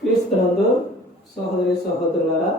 క్రీస్తునందు సహోదరి సహోదరులారా,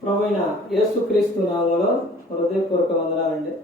ప్రభువైన యేసుక్రీస్తు నామములో హృదయపూర్వక వందనాలండి.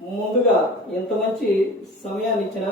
ముందుగా ఇంత మంచి సమయాన్ని ఇచ్చిన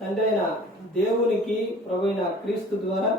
తండ్రి అయిన దేవునికి ప్రభువైన క్రీస్తు ద్వారా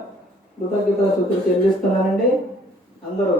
కృతజ్ఞతాస్తుతులు చెల్లిస్తున్నానండి. అందరూ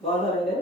బాగున్నారండి?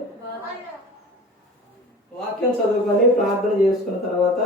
వాక్యం చదువుకొని ప్రార్థన చేసుకున్న తర్వాత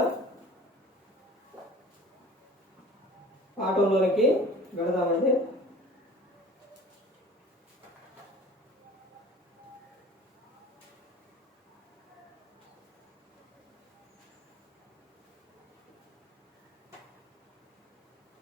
పాఠంలోనికి వెళదామండి.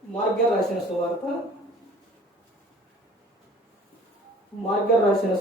మార్గర్ రాసిన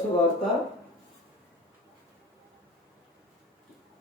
సువార్త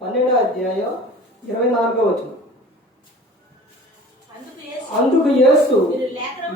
12వ అధ్యాయం 24వ వచనం. అందుకు యేసు,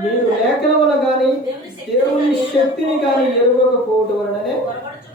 మీరు లేఖనమున గాని దేవుని శక్తిని గాని ఎరుగకపోవటం వలననే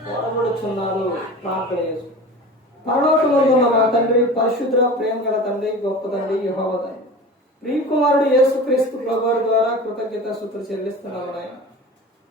పొరబడుచున్నారు. ప్రార్థన యేసు. పరలోకమందు ఉన్న మా తండ్రి, పరిశుద్ధ ప్రేమ గల తండ్రి, గొప్ప తండ్రి, యెహోవా తండ్రి, ప్రియకుమారుడు యేసుక్రీస్తు ప్రభువారి ద్వారా కృతజ్ఞతాస్తుతులు చెల్లిస్తున్నాము నాయన.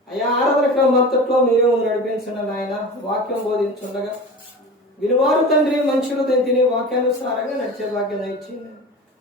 అయ్యా, ఆరాధన క్రమం అంతట్లో మీరే నడిపించండి నాయన. వాక్యం బోధించుండగా విలువారు తండ్రి మనుషులు తిని వాక్యానుసారంగా నడిచే భాగ్యం ఇచ్చింది.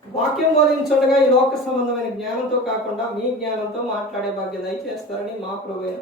వాక్యం బోధించుండగా ఈ లోక సంబంధమైన జ్ఞానంతో కాకుండా మీ జ్ఞానంతో మాట్లాడే భాగ్యం దయచేస్తారని మా ప్రభువైన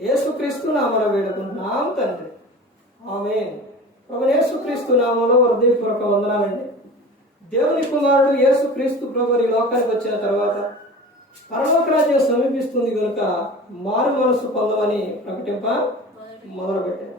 యేసుక్రీస్తు నామములో వేడుకుంటున్నాం తండ్రి, ఆమేన్. ప్రభువైన యేసుక్రీస్తు నామములో హృదయపూర్వక వందనాలండి. దేవుని కుమారుడు యేసుక్రీస్తు ప్రభువు ఈ లోకానికి వచ్చిన తర్వాత పరలోక రాజ్యం సమీపిస్తుంది కనుక మారు మనసు పొందమని ప్రకటింప మొదలుపెట్టారు.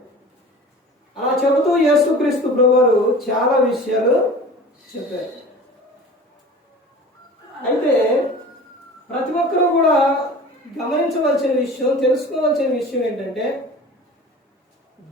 అలా చెబుతూ యేసుక్రీస్తు ప్రభువు చాలా విషయాలు చెప్పారు. అయితే ప్రతి ఒక్కరూ కూడా గమనించవలసిన విషయం, తెలుసుకోవాల్సిన విషయం ఏంటంటే,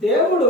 దేవుడు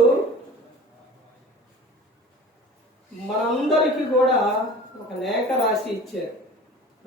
మనందరికీ కూడా ఒక లేఖ రాసి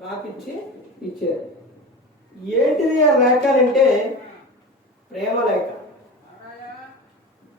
రాపిచ్చి ఇచ్చారు. ఏంటిది ఆ లేఖ అంటే ప్రేమ లేఖ.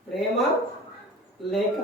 ప్రేమ లేఖ.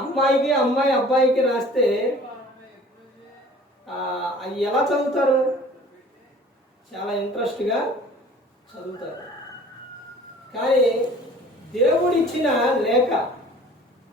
అమ్మాయికి, అమ్మాయి అబ్బాయికి రాస్తే అవి ఎలా చదువుతారు? చాలా ఇంట్రెస్ట్గా చదువుతారు. కానీ దేవుడిచ్చిన లేఖ,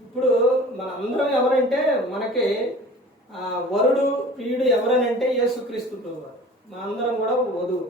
ఇప్పుడు మన అందరం ఎవరంటే, మనకి వరుడు ప్రియుడు ఎవరనంటే యేసుక్రీస్తు ప్రభువు. మనందరం కూడా వధువు.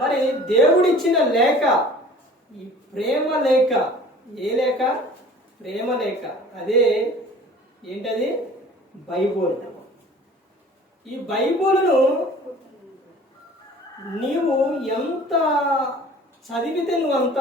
మరి దేవుడిచ్చిన లేఖ ఈ ప్రేమ లేఖ. ఏ లేఖ? ప్రేమ లేఖ. అదే ఏంటది? బైబుల్. ఈ బైబుల్ను నీవు ఎంత చదివితే నువ్వు అంత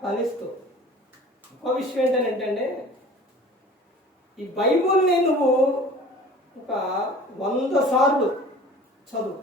ఫలిస్తావు. ఒక విషయం ఏంటంటే, ఈ బైబుల్ని నువ్వు ఒక 100 సార్లు చదువు.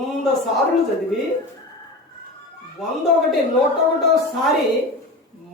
100 సార్లు చదివి 101సారి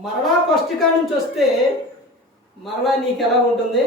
మరలా ఫస్ట్ కాడి నుంచి వస్తే మరలా నీకు ఎలా ఉంటుంది?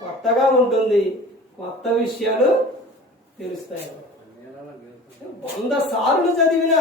కొత్తగా ఉంటుంది. కొత్త విషయాలు తెలుస్తాయి. 100 సార్లు చదివినా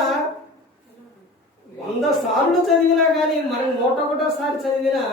కానీ మనం 101సారి చదివినా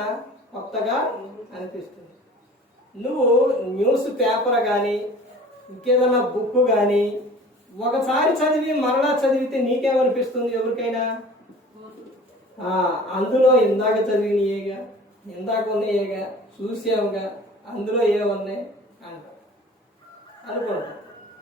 కొత్తగా అనిపిస్తుంది. నువ్వు న్యూస్ పేపర్ కానీ ఇంకేదన్నా బుక్ కానీ ఒకసారి చదివి మరలా చదివితే నీకేమనిపిస్తుంది? ఎవరికైనా అందులో ఇందాక చదివినయేగా, ఇందాక ఉన్నాయేగా, చూసావుగా, అందులో ఏమున్నాయి అంట అనుకుంటా.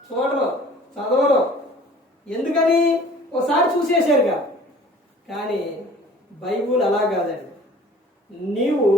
చూడరు, చదవరు. ఎందుకని? ఒకసారి చూసేశారుగా. కానీ బైబుల్ అలా కాదండి. నీవు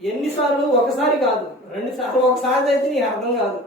ఎన్నిసార్లు? ఒకసారి కాదు, 2 సార్లు. ఒకసారి అయితే నీకు అర్థం కాదు.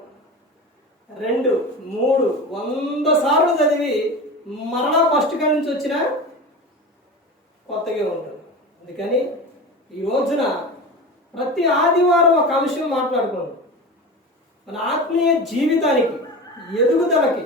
2, 3, 100 సార్లు చదివి మరలా ఫస్ట్ కాడి నుంచి వచ్చినా కొత్తగా ఉంటుంది. అందుకని ఈ రోజున ప్రతి ఆదివారం ఒక అంశం మాట్లాడుకోండి. మన ఆత్మీయ జీవితానికి, ఎదుగుదలకి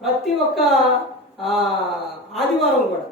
ప్రతి ఒక్క ఆదివారం కూడా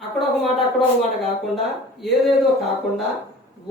అక్కడ ఒక మాట, అక్కడ ఒక మాట కాకుండా, ఏదేదో కాకుండా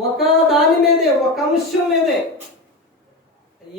ఒక దాని మీదే, ఒక అంశం మీదే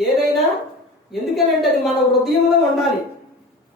ఏదైనా. ఎందుకనంటే అది మన హృదయంలో ఉండాలి,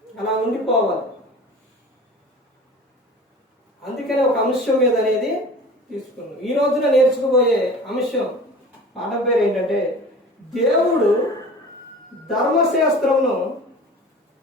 అలా ఉండిపోవాలి. అందుకనే ఒక అంశం మీద అనేది తీసుకున్నాం. ఈ రోజున నేర్చుకోబోయే అంశం పాఠం పేరు ఏంటంటే దేవుడు ధర్మశాస్త్రమును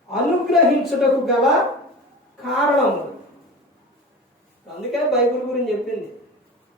అనుగ్రహించుటకు గల కారణము. అందుకనే బైబిల్ గురించి చెప్పింది.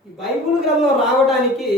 ఈ బైబిల్ గ్రంథం రావడానికి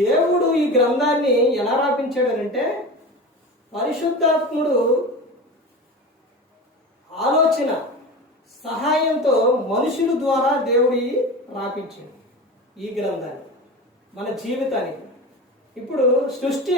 దేవుడు ఈ గ్రంథాన్ని ఎలా రాపించాడనంటే పరిశుద్ధాత్ముడు ఆలోచన సహాయంతో మనుషుల ద్వారా దేవుడి రాపించాడు ఈ గ్రంథాన్ని మన జీవితానికి. ఇప్పుడు సృష్టి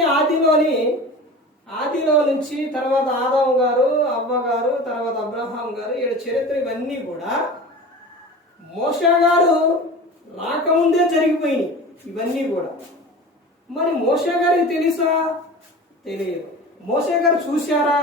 ఆదిలో నుంచి తర్వాత ఆదాము గారు, అవ్వ గారు, తర్వాత అబ్రహాం గారు, ఈడ చరిత్ర ఇవన్నీ కూడా మోషే గారు రాకముందే జరిగిపోయినాయి ఇవన్నీ కూడా. మరి మోషే గారికి తెలుసా? తెలియదు. మోషే గారు చూశారా?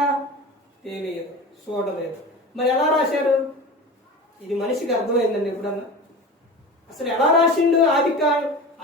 తెలియదు, చూడలేదు. మరి ఎలా రాశారు? ఇది మనిషికి అర్థమైందండి ఎప్పుడన్నా? అసలు ఎలా రాసిండు?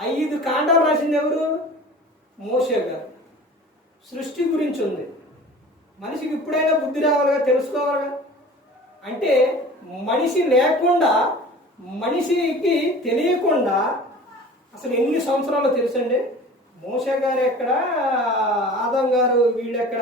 5 కాండాలు రాసింది ఎవరు? మోషే గారు. సృష్టి గురించి ఉంది. మనిషికి ఇప్పుడైనా బుద్ధి రావాలిగా, తెలుసుకోవాలిగా. అంటే మనిషి లేకుండా, మనిషికి తెలియకుండా అసలు ఎన్ని సంవత్సరాలు తెలుసండి? మోషే గారు ఎక్కడ, ఆదం గారు వీళ్ళెక్కడ?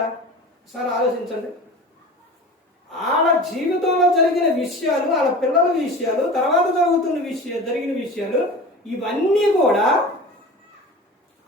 ఒకసారి ఆలోచించండి. వాళ్ళ జీవితంలో జరిగిన విషయాలు, వాళ్ళ పిల్లల విషయాలు, తర్వాత జరిగిన విషయాలు ఇవన్నీ కూడా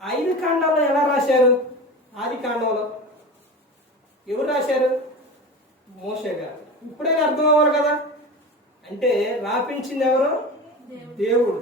5 కాండాల్లో ఎలా రాశారు? ఆది కాండంలో ఎవరు రాశారు? మోషే గారు. ఇప్పుడైనా అర్థం అవ్వాలి కదా. అంటే రాపించింది ఎవరు? దేవుడు.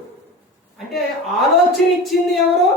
అంటే ఆలోచన ఇచ్చింది ఎవరు?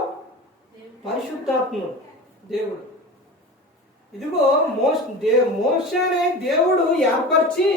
పరిశుద్ధాత్ముడు, దేవుడు. ఇదిగో మోషేనే దేవుడు ఏర్పరిచి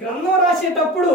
గ్రంథం రాసేటప్పుడు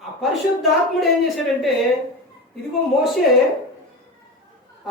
ఆ పరిశుద్ధాత్ముడు ఏం చేశాడంటే, ఇదిగో మోషే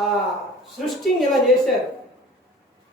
ఆ సృష్టిని ఇలా చేశారు,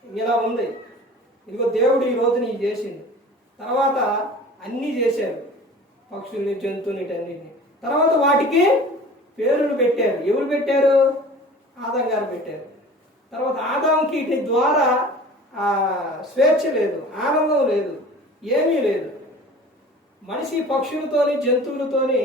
ఇలా ఉంది, ఇదిగో దేవుడు ఈ రోజు నీకు చేసింది. తర్వాత అన్నీ చేశారు, పక్షుల్ని, జంతువుని, అన్నిటిని. తర్వాత వాటికి పేర్లు పెట్టారు. ఎవరు పెట్టారు? ఆదాం గారు పెట్టారు. తర్వాత ఆదాంకి వీటి ద్వారా స్వేచ్ఛ లేదు, ఆనందం లేదు, ఏమీ లేదు. మనిషి పక్షులతోని, జంతువులతోని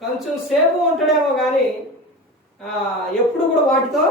కొంచెం సేపు ఉంటాడేమో కానీ ఎప్పుడు కూడా వాటితో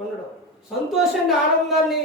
ఉండడం. సంతోషాన్ని, ఆనందాన్ని,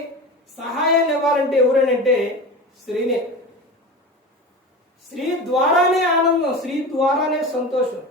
సహాయాన్ని ఇవ్వాలంటే ఎవరేనంటే స్త్రీనే. స్త్రీ ద్వారానే ఆనందం, స్త్రీ ద్వారానే సంతోషం.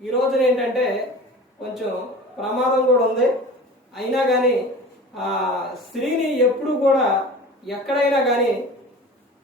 ఈ రోజున ఏంటంటే కొంచెం ప్రమాదం కూడా ఉంది. అయినా కానీ స్త్రీని ఎప్పుడు కూడా ఎక్కడైనా కానీ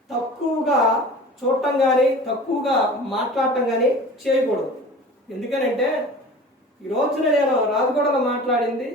తక్కువగా చూడటం కానీ, తక్కువగా మాట్లాడటం కానీ చేయకూడదు. ఎందుకనంటే ఈ రోజున నేను రాజగోడలో మాట్లాడింది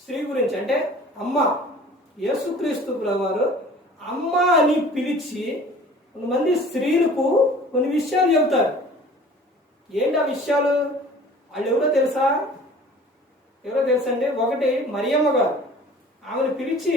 స్త్రీ గురించి. అంటే అమ్మ, యేసుక్రీస్తు ప్రభువారు అమ్మ అని పిలిచి కొంతమంది స్త్రీలకు కొన్ని విషయాలు చెబుతారు. ఏంటి ఆ విషయాలు? వాళ్ళు ఎవరో తెలుసా? ఎవరో తెలుసండి? ఒకటి మరియమ్మ గారు. ఆమెను పిలిచి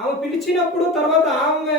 ఆమె పిలిచినప్పుడు తర్వాత ఆమె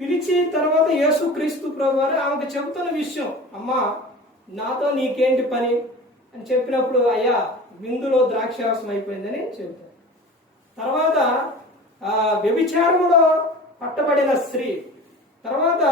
పిలిచి తర్వాత యేసుక్రీస్తు ప్రభువారు ఆమెకు చెబుతున్న విషయం, అమ్మా నాతో నీకేంటి పని అని చెప్పినప్పుడు, అయ్యా విందులో ద్రాక్షారసం అయిపోయిందని చెబుతారు. తర్వాత వ్యభిచారములో పట్టబడిన స్త్రీ, తర్వాత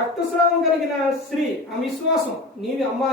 రక్తస్రావం కలిగిన స్త్రీ, ఆ విశ్వాసం,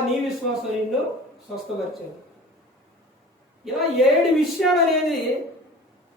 నీ విశ్వాసం నిన్ను స్వస్థపరిచింది. ఇలా 7 విషయాలు అనేది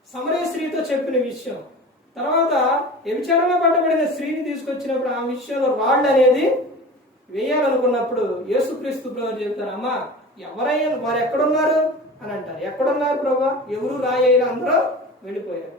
సమరయ స్త్రీతో చెప్పిన విషయం. తర్వాత వ్యభిచారంలో పట్టబడిన స్త్రీని తీసుకొచ్చినప్పుడు ఆ విషయంలో రాళ్ళు అనేది వేయాలనుకున్నప్పుడు యేసుక్రీస్తు ప్రభు చెబుతారు, అమ్మా ఎవరయ్యా వారు ఎక్కడున్నారు అని అంటారు. ఎక్కడున్నారు ప్రభా? ఎవరు రాయలు, అందరూ వెళ్ళిపోయారు.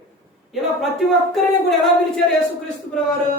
ఇలా ప్రతి ఒక్కరిని కూడా ఎలా పిలిచారు యేసుక్రీస్తు ప్రభువారు?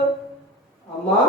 అమ్మా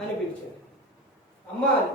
అని పిలిచారు. అమ్మా అని.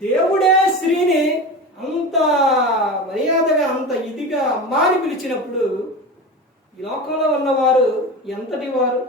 దేవుడే స్త్రీని అంత మర్యాదగా, అంత ఇదిగా అమ్మా అని పిలిచినప్పుడు ఈ లోకంలో ఉన్నవారు ఎంతటి వారు?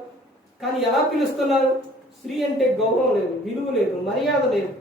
కానీ ఎలా పిలుస్తున్నారు? స్త్రీ అంటే గౌరవం లేదు, విలువ లేదు, మర్యాద లేదు.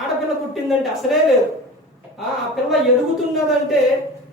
ఆడపిల్ల పుట్టిందంటే అసలే లేదు. ఆ పిల్ల ఎదుగుతున్నదంటే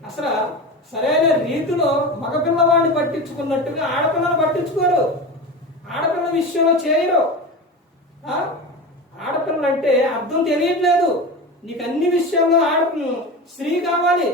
అసలు సరైన రీతిలో మగపిల్లవాడిని పట్టించుకున్నట్టుగా ఆడపిల్లని పట్టించుకోరు. ఆడపిల్ల విషయంలో చేయరు. ఆడపిల్ల అంటే అర్థం తెలియట్లేదు. నీకు అన్ని విషయాల్లో స్త్రీ కావాలి.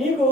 నీకు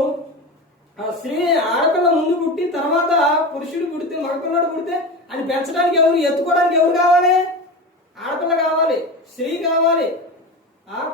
స్త్రీ, ఆడపిల్ల ముందు పుట్టి తర్వాత పురుషుడు పుడితే, మగపిల్లడు పుడితే అని పెంచడానికి ఎవరు, ఎత్తుకోవడానికి ఎవరు కావాలి? ఆడపిల్ల కావాలి, స్త్రీ కావాలి.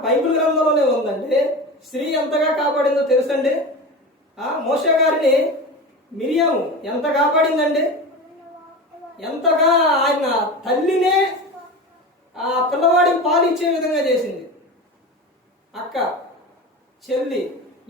బైబిల్ గ్రంథంలోనే ఉందండి. స్త్రీ ఎంతగా కాపాడిందో తెలుసండి. మోషే గారిని మిరియాము ఎంత కాపాడిందండి, ఎంతగా ఆయన తల్లినే ఆ పిల్లవాడికి పాలు ఇచ్చే విధంగా చేసింది. అక్క చెల్లి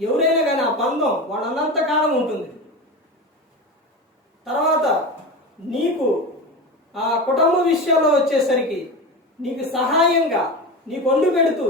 ఎవరైనా కానీ ఆ బంధం వాడన్నంత కాలం ఉంటుంది. తర్వాత నీకు ఆ కుటుంబ విషయాల్లో వచ్చేసరికి నీకు సహాయంగా నీకు వండి పెడుతూ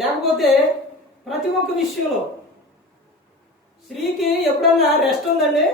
లేకపోతే ప్రతి ఒక్క విషయంలో స్త్రీకి ఎప్పుడన్నా రెస్ట్ ఉందండి?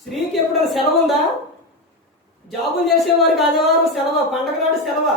స్త్రీకి ఎప్పుడన్నా సెలవు ఉందా? జాబులు చేసేవారికి ఆదివారం సెలవు, పండగ నాడు సెలవు.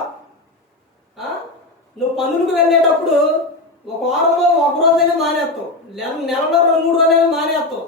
నువ్వు పనులకు వెళ్ళేటప్పుడు ఒక వారంలో ఒక రోజైనా మానేస్తావు, నెలలో 2-3 రోజులైనా మానేస్తావు.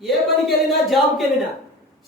ఏ పనికి వెళ్ళినా జాబ్కి వెళ్ళినా.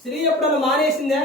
స్త్రీ ఎప్పుడన్నా మానేసిందా?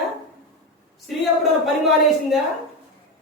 స్త్రీ ఎప్పుడన్నా పని మానేసిందా?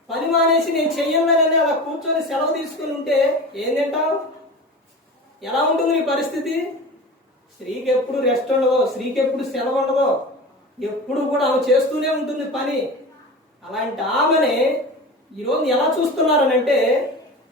పని మానేసి నేను చెయ్యాలని అలా కూర్చొని సెలవు తీసుకుని ఉంటే ఏం తింటావు? ఎలా ఉంటుంది నీ పరిస్థితి? స్త్రీకి ఎప్పుడు రెస్ట్ ఉండదో, స్త్రీకి ఎప్పుడు సెలవు ఉండదో, ఎప్పుడు కూడా ఆమె చేస్తూనే ఉంటుంది పని. అలాంటి ఆమెని ఈరోజు ఎలా చూస్తున్నారనంటే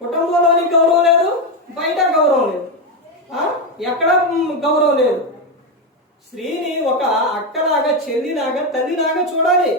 కుటుంబంలోని గౌరవం లేదు, బయట గౌరవం లేదు, ఎక్కడ గౌరవం లేదు. స్త్రీని ఒక అక్కలాగా, చెల్లిలాగా, తల్లిలాగా చూడాలి.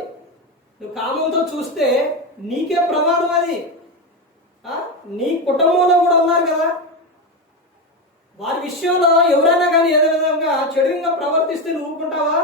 నువ్వు కామంతో చూస్తే నీకే ప్రమాదం. అది నీ కుటుంబంలో కూడా ఉన్నారు కదా, వారి విషయంలో ఎవరైనా కానీ ఏదో విధంగా చెడుగా ప్రవర్తిస్తే నువ్వు ఊరుకుంటావా?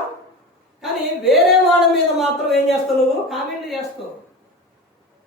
కానీ వేరే వాళ్ళ మీద మాత్రం ఏం చేస్తావు? నువ్వు కామెంట్ చేస్తావు,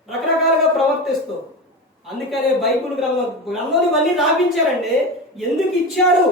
రకరకాలుగా ప్రవర్తిస్తావు. అందుకనే బైబిల్ గ్రంథంలో ఇవన్నీ రాపించారండి. ఎందుకు ఇచ్చారు?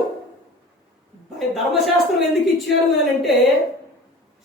ధర్మశాస్త్రం ఎందుకు ఇచ్చారు అని అంటే,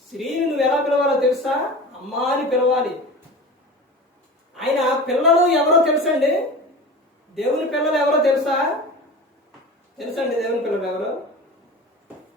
స్త్రీని నువ్వు ఎలా పిలవాలో తెలుసా? అమ్మా అని పిలవాలి. ఆయన పిల్లలు ఎవరో తెలుసండి? దేవుని పిల్లలు ఎవరో తెలుసా? తెలుసండి దేవుని పిల్లలు ఎవరో?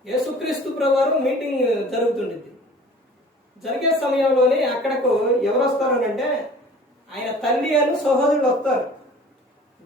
యేసుక్రీస్తు ప్రభువారు మీటింగ్ జరుగుతుండేది. జరిగే సమయంలోనే అక్కడకు ఎవరు వస్తారనంటే ఆయన తల్లి అని సహోదరుడు వస్తారు.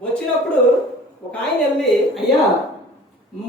వచ్చినప్పుడు ఒక ఆయన వెళ్ళి, అయ్యా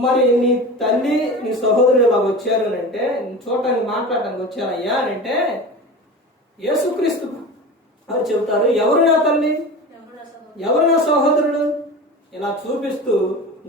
మరి నీ తల్లి నీ సహోదరుడు ఇలా వచ్చారు అని అంటే, చూడటానికి మాట్లాడటానికి వచ్చారు అయ్యా అని అంటే, యేసుక్రీస్తు అని చెబుతారు, ఎవరు నా తల్లి, ఎవరు నా సహోదరుడు? ఇలా చూపిస్తూ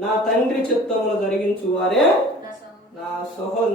నా తండ్రి చిత్తమును జరిగించు వారే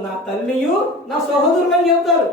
నా తల్లియు నా సహోదరులు అని చెప్తారు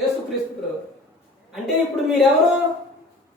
యేసుక్రీస్తు ప్రభు. అంటే ఇప్పుడు మీరెవరు?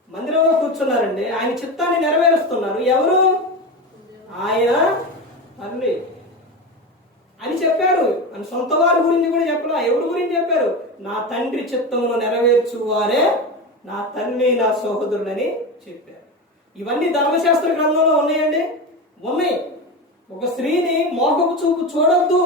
మందిరంలో కూర్చున్నారండి, ఆయన చిత్తాన్ని నెరవేరుస్తున్నారు. ఎవరు? ఆయన తల్లి అని చెప్పారు. అని సొంత వారి గురించి కూడా చెప్పలా, ఎవరి గురించి చెప్పారు? నా తండ్రి చిత్తమును నెరవేర్చు వారే నా తల్లి నా సహోదరులని చెప్పారు. ఇవన్నీ ధర్మశాస్త్ర గ్రంథంలో ఉన్నాయండి, ఉన్నాయి. ఒక స్త్రీని మోహపు చూపు చూడొద్దు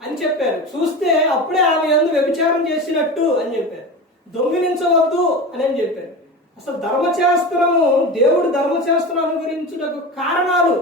అని చెప్పారు. చూస్తే అప్పుడే ఆమె యందు వ్యభిచారం చేసినట్టు అని చెప్పారు. దొంగిలించవద్దు అని చెప్పారు. అసలు ధర్మశాస్త్రము, దేవుడు ధర్మశాస్త్రం అనుగురించుటకు కారణాలు,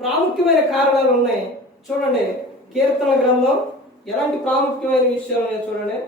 ప్రాముఖ్యమైన కారణాలు ఉన్నాయి. చూడండి కీర్తన గ్రంథం ఎలాంటి ప్రాముఖ్యమైన విషయాలు ఉన్నాయి చూడండి.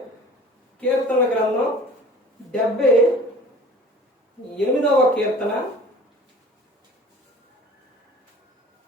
కీర్తన గ్రంథం 78వ కీర్తన,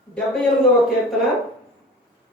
78వ కీర్తన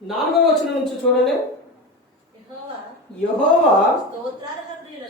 4వ వచనం నుంచి చూడండి. యెహోవా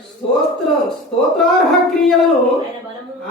స్తోత్రార్హ క్రియలను,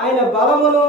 ఆయన బలమును,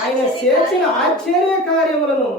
ఆయన చేసిన ఆశ్చర్య కార్యములను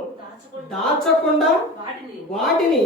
దాచకుండా వాటిని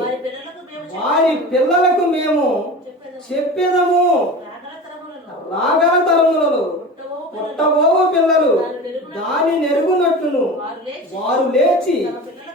వారి పిల్లలకు మేము చెప్పేదము. రాగల తరములలో పుట్టబోవు పిల్లలు దాని నెరుగునట్లును వారు లేచి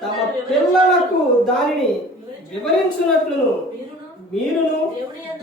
తమ పిల్లలకు దానిని వివరించున్నట్లును మీరును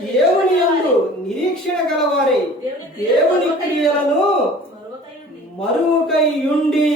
దేవుని యందు నిరీక్షణ గలవారై దేవుని క్రియలను మరువకయుండి.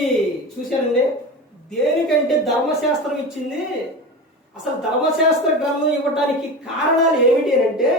చూశారండి, దేనికంటే ధర్మశాస్త్రం ఇచ్చింది. అసలు ధర్మశాస్త్ర గ్రంథం ఇవ్వడానికి కారణాలు ఏమిటి అంటే,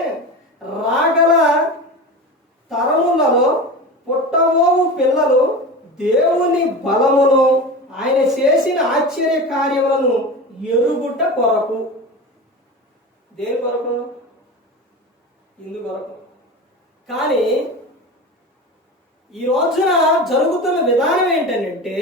రాగల తరములలో పుట్టబోవు పిల్లలు దేవుని బలమును, ఆయన చేసిన ఆశ్చర్య కార్యములను ఎరుగుట కొరకు. దేని కొరకు? ఇందు కొరకు. కానీ ఈ రోజున జరుగుతున్న విధానం ఏంటంటే,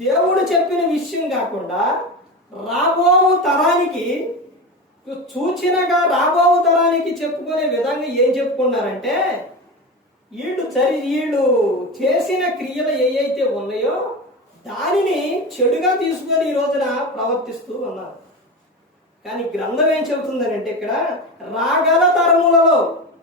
దేవుడు చెప్పిన విషయం కాకుండా రాబోవు తరానికి సూచనగా రాబోవు తరానికి చెప్పుకునే విధంగా ఏం చెప్పుకున్నారంటే, వీళ్ళు చేసిన క్రియలు ఏవైతే ఉన్నాయో దానిని చెడుగా తీసుకొని ఈ రోజున ప్రవర్తిస్తూ ఉన్నారు. కానీ గ్రంథం ఏం చెబుతుందనంటే ఇక్కడ రాగల తరములలో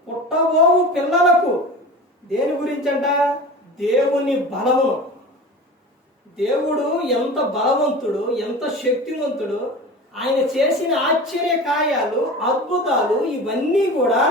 పుట్టబోవు పిల్లలకు దేని గురించంట? దేవుని బలమును. దేవుడు ఎంత బలవంతుడు, ఎంత శక్తివంతుడు, ఆయన చేసిన ఆశ్చర్య కార్యాలు, అద్భుతాలు ఇవన్నీ కూడా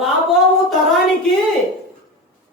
రాబోవు తరానికి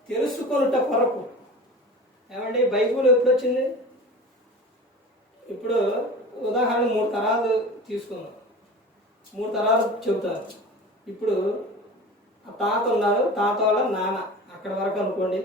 తెలుసుకొనుట కొరకు. ఏమండి, బైబుల్ ఎప్పుడు వచ్చింది? ఇప్పుడు ఉదాహరణ 3 తరాలు తీసుకున్నాం. 3 తరాలు చెబుతాను. ఇప్పుడు ఆ తాత ఉన్నారు, తాత వాళ్ళ నాన్న అక్కడ వరకు అనుకోండి.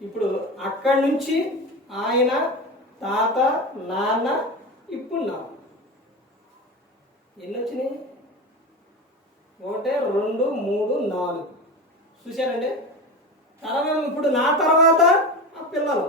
ఇప్పుడు అక్కడి నుంచి ఆయన, తాత, నాన్న, ఇప్పుడు నా ఎన్ని వచ్చినాయి? 1 2 3 4. చూశారండి? తరమేమో ఇప్పుడు నా తర్వాత ఆ పిల్లలు,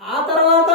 ఆ తర్వాత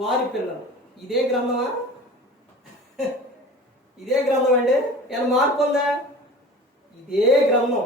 వారి పిల్లలు. ఇదే గ్రంథమా? ఇదే గ్రంథం అండి. ఏమైనా మార్పు ఉందా? ఇదే గ్రంథం.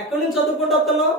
ఎక్కడి నుంచి చదువుకుంటూ వస్తున్నాం?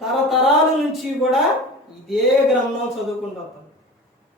తరతరాల నుంచి కూడా ఇదే గ్రంథం చదువుకుంటూ వస్తాం.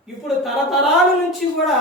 ఇప్పుడు తరతరాల నుంచి కూడా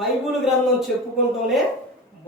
బైబుల్ గ్రంథం చెప్పుకుంటూనే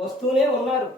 వస్తూనే ఉన్నారు.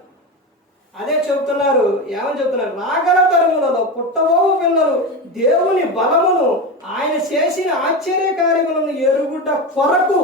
అదే చెబుతున్నారు. ఏమని చెబుతున్నారు? రాగల తరములలో పుట్టబోవు పిల్లలు దేవుని బలమును, ఆయన చేసిన ఆశ్చర్య కార్యములను ఎరుగుట కొరకు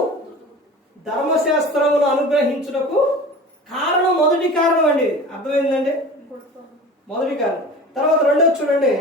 ధర్మశాస్త్రమును అనుగ్రహించుటకు కారణం. మొదటి కారణం అండి. అర్థమైందండి? మొదటి కారణం. తర్వాత రెండోది చూడండి,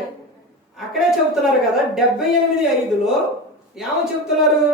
అక్కడే చెబుతున్నారు కదా 78:5లో ఏమని చెబుతున్నారు?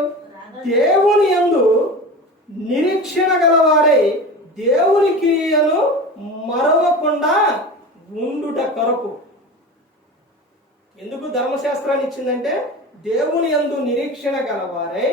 దేవుని యందు నిరీక్షణ గలవారై దేవుని క్రియను మరవకుండా ఉండుట కొరకు. ఎందుకు ధర్మశాస్త్రాన్ని ఇచ్చిందంటే దేవుని యందు నిరీక్షణ గలవారై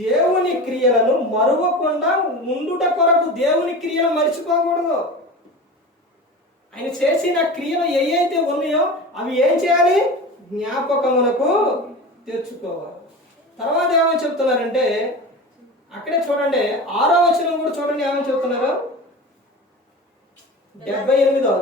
దేవుని క్రియలను మరవకుండా ఉండుట కొరకు. దేవుని క్రియలు మర్చిపోకూడదు. ఆయన చేసిన క్రియలు ఏవైతే ఉన్నాయో అవి ఏం చేయాలి? జ్ఞాపకమునకు తెచ్చుకోవాలి. తర్వాత ఏమని చెప్తున్నారంటే అక్కడే చూడండి 6వ వచనం కూడా చూడండి. ఏమని చెప్తున్నారు? 78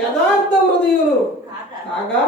యథార్థ హృదయులు కాగా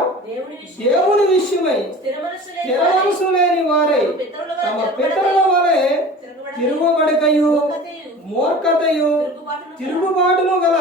దేవుని విషయమై స్థిర మనసు లేని వారై తమ పితరుల వలె తిరుగుబడికయు మూర్ఖతయు తిరుగుబాటును గల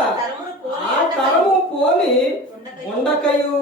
ఆ తరము పోలి ఉండకయు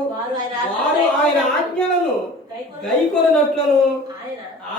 వారు ఆయన ఆజ్ఞలను గైకొనినట్లను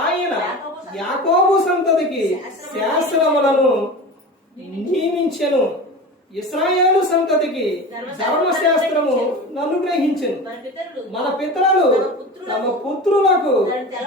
ఆయన యాకోబు సంతతికి శాసనములను నియమించెను. ఇశ్రాయేలు సంతతికి ధర్మశాస్త్రము అనుగ్రహించెను. మన పితరులు తమ పుత్రులకు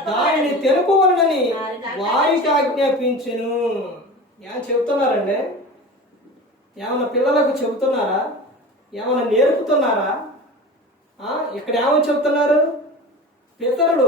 దానిని తెలుపవలనని వారికి ఆజ్ఞాపించెను. ఏమన్నా చెబుతున్నారండి? ఏమన్నా పిల్లలకు చెబుతున్నారా? ఏమన్నా నేర్పుతున్నారా? ఇక్కడ ఏమని చెబుతున్నారు?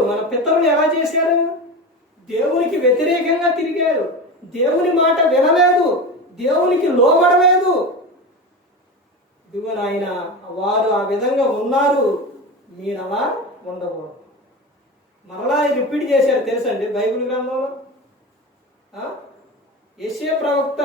మన పితరులు ఎలా చేశారు? దేవునికి వ్యతిరేకంగా తిరిగారు. దేవుని మాట వినలేదు, దేవునికి లోబడలేదు. ఇదిగో నాయన, వారు ఆ విధంగా ఉన్నారు, మీరు అలా ఉండకూడదు. మరలా రిపీట్ చేశారు తెలుసండి బైబిల్ గ్రంథంలో. యెషయా ప్రవక్త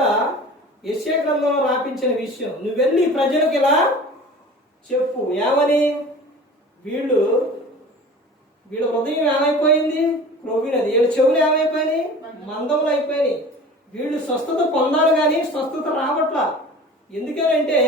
యెషయా గ్రంథంలో రాపించిన విషయం నువ్వు వెళ్ళి ప్రజలకు ఇలా చెప్పు. ఏమని? వీళ్ళ హృదయం ఏమైపోయింది? క్రొవ్వినది. వీళ్ళ చెవులు ఏమైపోయినాయి? మందములు అయిపోయినాయి. వీళ్ళు స్వస్థత పొందాలి కానీ స్వస్థత రావట్లా. ఎందుకనంటే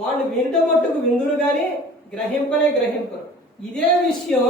వాళ్ళు వింట మట్టుకు విందురు కానీ గ్రహింపరు. ఇదే విషయం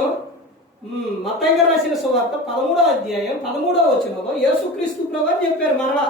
మత్తయి గారు రాసిన సువార్త 13వ అధ్యాయం 13వ వచనంలో యేసుక్రీస్తు ప్రభువు చెప్పారు. మరలా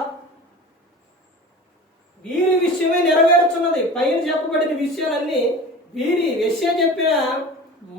వీరి విషయమే నెరవేరుచున్నది. పైన చెప్పబడిన విషయాలన్నీ వీరి యెషయా చెప్పిన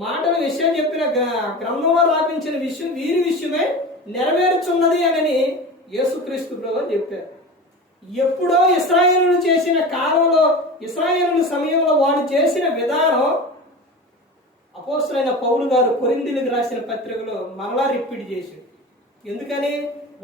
మాటలు, యెషయా చెప్పిన గ్రంథంలో రాపించిన విషయం వీరి విషయమే నెరవేరుచున్నది అని యేసుక్రీస్తు ప్రభువు చెప్పారు. ఎప్పుడో ఇశ్రాయేలులు చేసిన కాలంలో, ఇశ్రాయేలుల సమయంలో వాళ్ళు చేసిన విధానం అపోస్తలుడైన పౌలు గారు కొరింథీయులకు రాసిన పత్రికలో మరలా రిపీట్ చేశారు. ఎందుకని?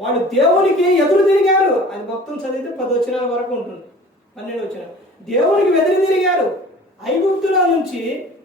వాళ్ళు దేవునికి ఎదురు తిరిగారు. అది మొత్తం చదివితే 10 వచనాల వరకు ఉంటుంది, 12 వచనాలు. దేవునికి ఎదురు తిరిగారు. ఐగుప్తులో నుంచి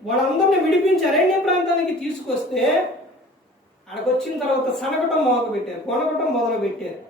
వాళ్ళందరినీ విడిపించి అరణ్య ప్రాంతానికి తీసుకొస్తే అక్కడికి వచ్చిన తర్వాత సనకటం మొదలుపెట్టారు, కొనకటం మొదలు పెట్టారు.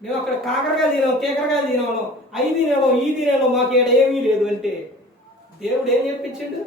మేము అక్కడ కాకరకాయలు తినాం, కేకరకాయలు తినాము, అవి తినాము, ఈ తినాము, మాకు ఏడ ఏమీ లేదు అంటే దేవుడు ఏం చెప్పించాడు?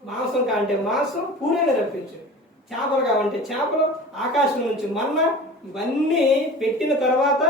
మాంసం కావంటే మాంసం, పూరేలు రప్పించాడు. చేపలు కావంటే చేపలు, ఆకాశం నుంచి మన్నా, ఇవన్నీ పెట్టిన తర్వాత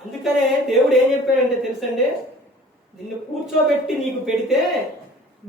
అందుకనే దేవుడు ఏం చెప్పాడంటే తెలుసండి, నిన్ను కూర్చోబెట్టి నీకు పెడితే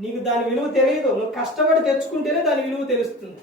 నీకు దాని విలువ తెలియదు. నువ్వు కష్టపడి తెచ్చుకుంటేనే దాని విలువ తెలుస్తుంది.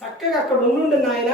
చక్కగా అక్కడ ఉండు నాయన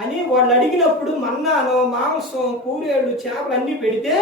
అని వాళ్ళు అడిగినప్పుడు మన్నాను, మాంసం, పూరేళ్ళు, చేపలు అన్నీ పెడితే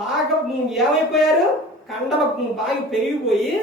బాగా ఏమైపోయారు? కండలు బాగా పెరిగిపోయి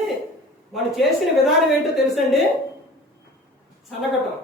వాళ్ళు చేసిన విధానం ఏంటో తెలుసండి, సనగటం,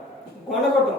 గొనగటం,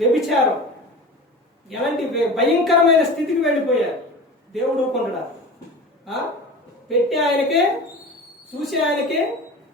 వ్యభిచారం, ఎలాంటి భయంకరమైన స్థితికి వెళ్ళిపోయారు. దేవుడు ఊరుకుంటాడా? పెట్టి ఆయనకే, చూసే ఆయనకే,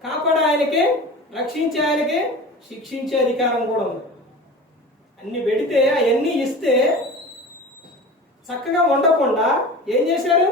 కాపాడే ఆయనకే, రక్షించే ఆయనకే, శిక్షించే అధికారం కూడా ఉంది. అన్ని పెడితే అవన్నీ ఇస్తే చక్కగా ఉండకుండా ఏం చేశారు?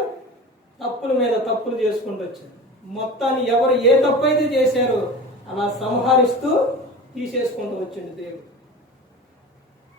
తప్పుల మీద తప్పులు చేసుకుంటూ వచ్చారు. మొత్తాన్ని ఎవరు ఏ తప్పు అయితే చేశారో అలా సంహరిస్తూ తీసేసుకుంటూ వచ్చింది దేవుడు.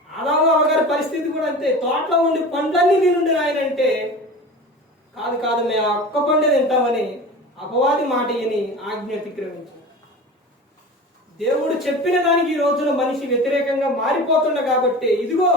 ఆదాము అమ్మగారి పరిస్థితి కూడా అంతే. తోటలో ఉండి పండ్లన్నీ తినుండి ఆయన అంటే, కాదు కాదు మేము ఒక్క పండే తింటామని అపవాది మాట విని ఆజ్ఞ అతిక్రమించారు. దేవుడు చెప్పిన దానికి ఈ రోజున మనిషి వ్యతిరేకంగా మారిపోతుండ కాబట్టి, ఇదిగో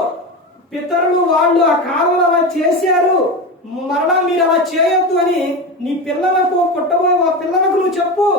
పితరులు వాళ్ళు ఆ కాలంలో అలా చేశారు, మరలా మీరు అలా చేయొద్దు అని నీ పిల్లలకు, పుట్టబోయే ఆ పిల్లలకు నువ్వు చెప్పు.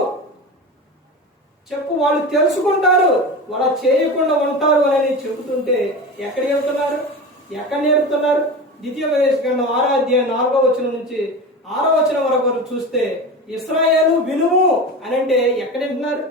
వాళ్ళు తెలుసుకుంటారు, వాళ్ళ చేయకుండా ఉంటారు అని చెబుతుంటే ఎక్కడికి వెళ్తున్నారు? ఎక్కడ నేర్పుతున్నారు? ద్వితీయోపదేశకాండం 6వ అధ్యాయం 4వ వచనం నుంచి 6వ వచనం వరకు చూస్తే ఇశ్రాయేలు వినుము అని అంటే ఎక్కడ వింటున్నారు?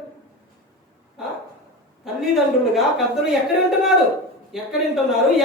తల్లిదండ్రులుగా పెద్దలు ఎక్కడ వింటున్నారు?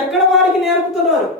ఎక్కడ వారికి నేర్పుతున్నారు?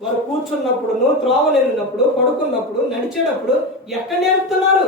వారు కూర్చున్నప్పుడు, త్రోవలు వెళ్ళినప్పుడు, పడుకున్నప్పుడు, నడిచేటప్పుడు ఎక్కడ నేర్పుతున్నారు?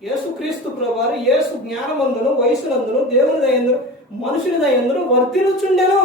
యేసుక్రీస్తు ప్రభువారు యేసు జ్ఞానమందును, వయసునందును, దేవుని దయందును, మనుషుని దయందును వర్తిల్లుచుండెను.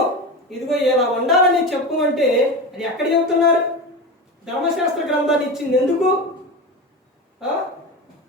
ఇదిగో ఇలా ఉండాలని చెప్పమంటే అది ఎక్కడ చెబుతున్నారు? ధర్మశాస్త్ర గ్రంథాన్ని ఇచ్చింది ఎందుకు?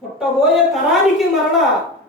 పుట్టబోయే తరానికి మరలా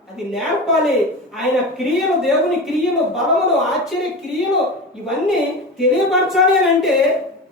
అది నేర్పాలి. ఆయన క్రియలు, దేవుని క్రియలు, బలములు, ఆశ్చర్య క్రియలు ఇవన్నీ తెలియపరచాలి అని అంటే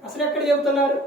అసలు ఎక్కడ చెబుతున్నారు?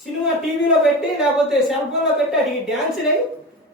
సినిమా టీవీలో పెట్టి లేకపోతే సెల్ ఫోన్లో పెట్టి అడిగి డ్యాన్సులే.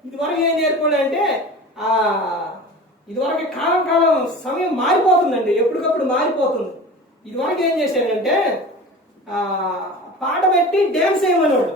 ఇదివరకు ఏం నేర్పాలంటే ఇదివరకు కాలం సమయం మారిపోతుందండి, ఎప్పటికప్పుడు మారిపోతుంది. ఇదివరకు ఏం చేశారంటే పాట పెట్టి డ్యాన్స్ వేయమన్నాడు,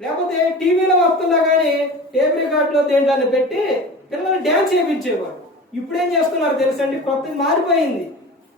లేకపోతే టీవీలో వస్తున్నా కానీ టేప్ రికార్డులో దేంట్లో పెట్టి పిల్లలు డ్యాన్స్ వేయించేవాడు. ఇప్పుడు ఏం చేస్తున్నారు తెలుసండి? కొత్తది మారిపోయింది.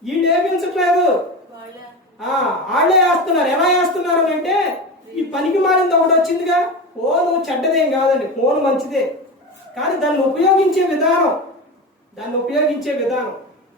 వీళ్ళు వేయించట్లేదు, వాళ్ళే వేస్తున్నారు. ఎలా వేస్తున్నారు అంటే ఈ పనికి మారింది ఒకటి వచ్చిందిగా. ఫోను చెడ్డదేం కాదండి, ఫోన్ మంచిదే, కానీ దాన్ని ఉపయోగించే విధానం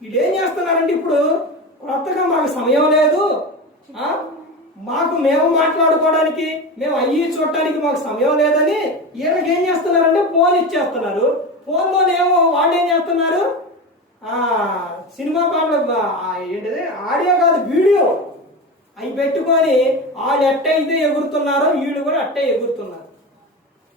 వీళ్ళు ఏం చేస్తున్నారంటే ఇప్పుడు కొత్తగా మాకు సమయం లేదు, మేము మాట్లాడుకోవడానికి, మేము అయ్యి చూడటానికి మాకు సమయం లేదని వీళ్ళకి ఏం చేస్తున్నారంటే ఫోన్ ఇచ్చేస్తున్నారు. ఫోన్లోనేమో వాళ్ళు ఏం చేస్తున్నారు? సినిమా పాటలు ఏంటిది, ఆడియో కాదు వీడియో, అవి పెట్టుకొని వాళ్ళు ఎట్టయితే ఎగురుతున్నారో వీళ్ళు కూడా అట్టే ఎగురుతున్నారు.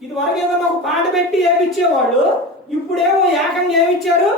ఇది వరకు ఏదన్నా ఒక పాట పెట్టి ఏమిచ్చేవాళ్ళు, ఇప్పుడేమో ఏకంగా ఏమిచ్చారు?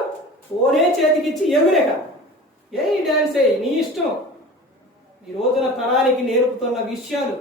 ఫోనే చేతికిచ్చి ఎగురేక ఏ డ్యాన్స్ అయ్యి నీ ఇష్టం. ఈ రోజున తరానికి నేర్పుతున్న విషయాలు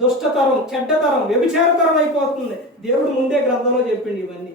దుష్టతరం, చెడ్డతరం, వ్యభిచారతరం అయిపోతుంది. దేవుడు ముందే గ్రంథంలో చెప్పింది ఇవన్నీ.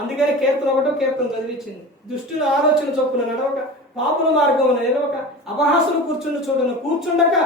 అందుకని కీర్తన 1వ కీర్తన చదివించింది. దుష్టుల ఆలోచన చొప్పున నడవక, పాపుల మార్గం నిలవక, అపహాసులు కూర్చుండక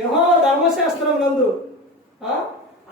యెహోవా ధర్మశాస్త్రం నందు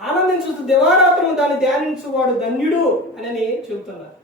ఆనందించు దివారాత్రము దాన్ని ధ్యానించువాడు ధన్యుడు అని చెబుతున్నారు.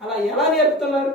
అలా ఎలా నేర్పుతున్నారు?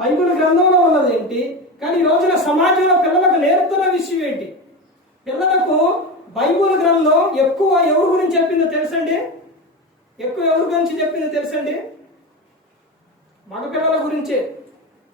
బైబిల్ గ్రంథంలో ఉన్నది ఏంటి, కానీ ఈ రోజున సమాజంలో పిల్లలకు నేర్పుతున్న విషయం ఏంటి? పిల్లలకు బైబిల్ గ్రంథం ఎక్కువ ఎవరి గురించి చెప్పిందో తెలుసండి? మగపిల్లల గురించే.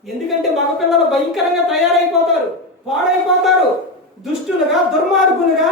ఎందుకంటే మగపిల్లలు భయంకరంగా తయారైపోతారు, పాడైపోతారు, దుష్టులుగా, దుర్మార్గులుగా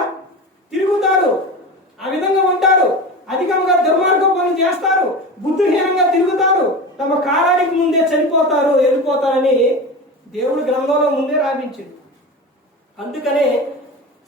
తిరుగుతారు, ఆ విధంగా ఉంటారు, అధికంగా దుర్మార్గం పనులు చేస్తారు, బుద్ధిహీనంగా తిరుగుతారు, తమ కాలానికి ముందే చనిపోతారు, వెళ్ళిపోతారని దేవుడు గ్రంథంలో ముందే రాయించింది. అందుకనే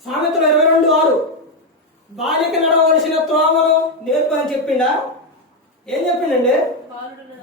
సామెతలు 22:6 బాలిక నడవలసిన త్రోవలు నేర్పు అని చెప్పిండా? ఏం చెప్పిండండి?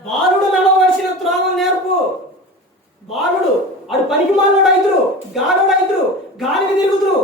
బాలుడు నడవలసిన త్రోవలు నేర్పు. బాలుడు ఆడు పనికి మాలోడు అయితురు, గాలోడు అయితురు, గాలికి తిరుగుతురు,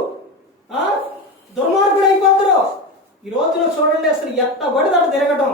దుర్మార్గుడు అయిపోతారు. ఈ రోజున చూడండి, అసలు ఎట్ట పడితే అలా తిరగటం,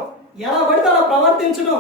ఎలా పడితే అలా ప్రవర్తించడం,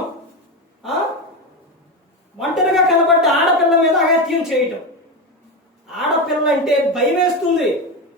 ఒంటరిగా కనబడ్డ ఆడపిల్ల మీద అగత్యం చేయటం. ఆడపిల్ల అంటే భయం వేస్తుంది.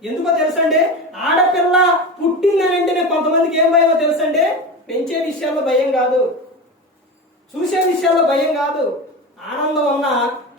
ఎందుకో తెలుసండి? ఆడపిల్ల పుట్టిందని అంటేనే కొంతమందికి ఏం భయమో తెలుసండి? పెంచే విషయాల్లో భయం కాదు, చూసే విషయాల్లో భయం కాదు. ఆనందం ఉన్న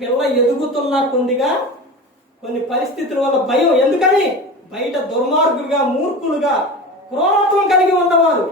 పిల్ల ఎదుగుతున్న కొన్ని పరిస్థితుల వల్ల భయం. ఎందుకని? బయట దుర్మార్గులుగా, మూర్ఖులుగా, క్రూరత్వం కలిగి ఉన్నవారు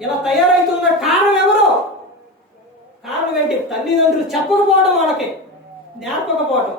ఇలా తయారవుతున్న కారణం ఎవరు? కారణం ఏంటి? తల్లిదండ్రులు చెప్పకపోవడం, వాళ్ళకి నేర్పకపోవడం.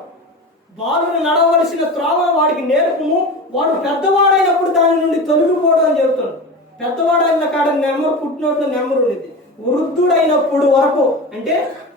బాలుని నడవలసిన త్రోవను వాడికి నేర్పుము, వాడు పెద్దవాడైనప్పుడు దాని నుండి తొలగిపోవడం అని చెబుతున్నాడు. పెద్దవాడైన కాడ నెమ్మరు పుట్టినట్టు నెమ్మరు ఉండేది. వృద్ధుడైనప్పుడు వరకు, అంటే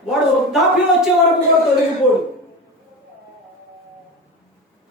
వాడు వృద్ధాప్యం వచ్చే వరకు కూడా తొలగిపోడు.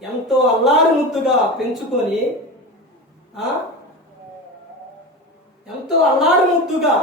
ఎంతో అల్లారు ముద్దుగా పెంచుకొని, ఎంతో అల్లారు ముద్దుగా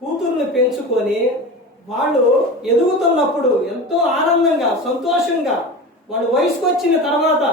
కూతుర్ని పెంచుకొని వాళ్ళు ఎదుగుతున్నప్పుడు ఎంతో ఆనందంగా, సంతోషంగా, వాళ్ళు వయసుకు వచ్చిన తర్వాత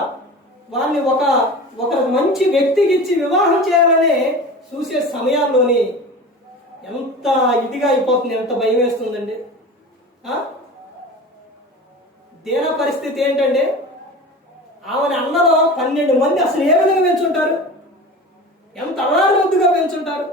వాళ్ళని ఒక మంచి వ్యక్తికి ఇచ్చి వివాహం చేయాలని చూసే సమయాల్లోని ఎంత ఇదిగా అయిపోతుంది, ఎంత భయం వేస్తుందండి. దీన పరిస్థితి ఏంటంటే, ఆమెను అన్నలో 12 మంది అసలు ఏ విధంగా పెంచుంటారు, ఎంత అల్లారు ముద్దుగా పెంచుంటారు.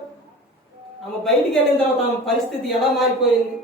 ఆమె బయటికి వెళ్ళిన తర్వాత ఆమె పరిస్థితి ఎలా మారిపోయింది.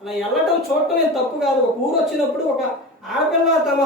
అలా వెళ్ళటం చూడటం ఏం తప్పు కాదు. ఒక ఊరు వచ్చినప్పుడు ఒక ఆడపిల్ల తమ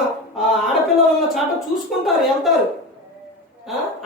ఆడపిల్లలు ఉన్న చాట చూసుకుంటారు, వెళ్తారు.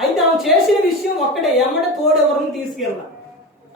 అయితే ఆమె చేసిన విషయం ఒక్కడే, ఎమ్మడే తోడెవరిని తీసుకెళ్ళా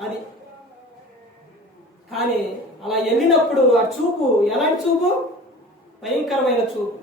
అది. కానీ అలా వెళ్ళినప్పుడు ఆ చూపు ఎలాంటి చూపు? భయంకరమైన చూపు.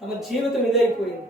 తమ జీవితం ఇదైపోయింది.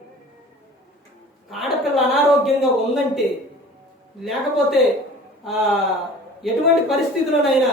ఆడపిల్ల అనారోగ్యంగా ఉందంటే, లేకపోతే ఎటువంటి పరిస్థితులనైనా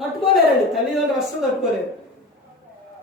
తట్టుకోలేరండి. తల్లిదండ్రులు అస్సలు తట్టుకోలేరు.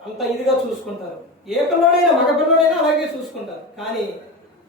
అంత ఇదిగా చూసుకుంటారు. ఏ పిల్లడైనా, మగ పిల్లడైనా అలాగే చూసుకుంటారు. కానీ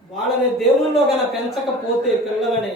వాళ్ళని దేవుళ్ళలో గన పెంచకపోతే, పిల్లలని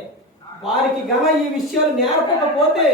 వారికి గన ఈ విషయాలు నేర్పకపోతే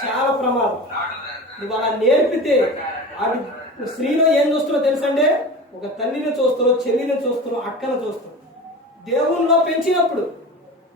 చాలా ప్రమాదం. నువ్వు అలా నేర్పితే అది స్త్రీలో ఏం చూస్తున్నావు తెలుసండి? ఒక తల్లిని చూస్తున్నావు, చెల్లిని చూస్తున్నావు, అక్కను చూస్తున్నావు. దేవుళ్ళలో పెంచినప్పుడు,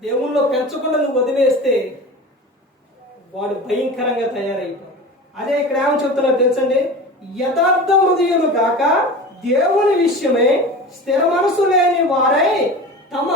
దేవుళ్ళలో పెంచకుండా నువ్వు వదిలేస్తే వాడు భయంకరంగా తయారైపోతాడు. అదే ఇక్కడ ఏమని చెప్తున్నారు తెలుసండి? యథార్థ హృదయులు కాక దేవుని విషయమై స్థిర మనసు లేని వారై తమ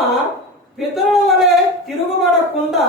పితరుల వలె తిరుగుబడకుండా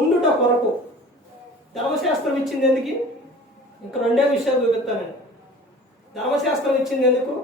ఉండుట కొరకు. ధర్మశాస్త్రం ఇచ్చింది ఎందుకు? ఇంకా 2 విషయాలు చూపిస్తానండి. ధర్మశాస్త్రం ఇచ్చింది ఎందుకు?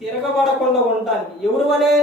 తిరగబడకుండా ఉండడానికి. ఎవరి వలె?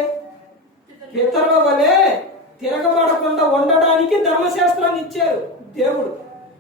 పితరుల వలె తిరగబడకుండా ఉండడానికి ధర్మశాస్త్రాన్ని ఇచ్చారు దేవుడు.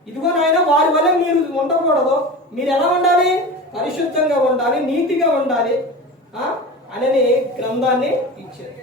ఇదిగో నాయన, వారి వల్ల మీరు ఉండకూడదు, మీరు ఎలా ఉండాలి? పరిశుద్ధంగా ఉండాలి, నీతిగా ఉండాలి అని గ్రంథాన్ని ఇచ్చారు.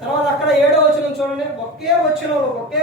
తర్వాత అక్కడ 7వ వచనం చూడండి. ఒకే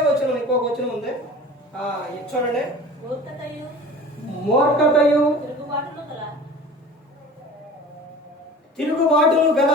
వచనం ఇంకొక వచనం ఉంది. ఇది చూడండి. మూర్ఖతయు తిరుగుబాటును గల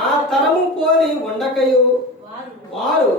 ఆ తరము పోలి ఉండకయు వారు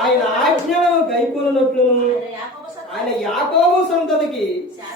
ఆయన ఆజ్ఞలను గైకొనున్నట్లును ఆయన యాకోబు సంతతికి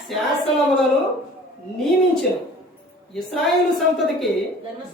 శాసనములను నియమించెను. ఇశ్రాయేలు సంతతికి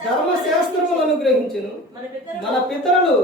ధర్మశాస్త్రములను అనుగ్రహించెను. మన పితరులు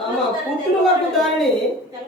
తమ పుత్రులకు దానిని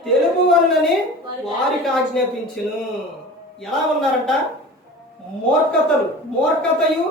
తెలుపవలనని వారికి ఆజ్ఞాపించెను. ఎలా ఉన్నారంట? మూర్ఖతయు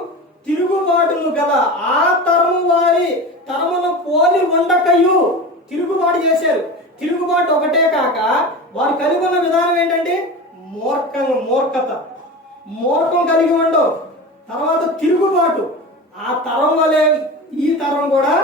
తిరుగుబాటును గల ఆ తరము వారి తరమును పోలి ఉండకయు. తిరుగుబాటు చేశారు. తిరుగుబాటు ఒకటే కాక వారు కలిగి ఉన్న విధానం ఏంటంటే మూర్ఖం కలిగి ఉండవు. తర్వాత తిరుగుబాటు. ఆ తరం వలె ఈ తరం కూడా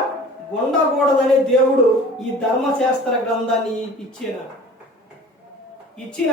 ఉండకూడదని దేవుడు ఈ ధర్మశాస్త్ర గ్రంథాన్ని ఇచ్చిన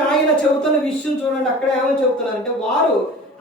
ఆయన చెబుతున్న విషయం చూడండి. అక్కడ ఏమని చెబుతున్నారంటే, వారు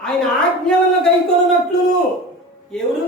ఆయన ఆజ్ఞలను గైకొనున్నట్లును. ఎవరు?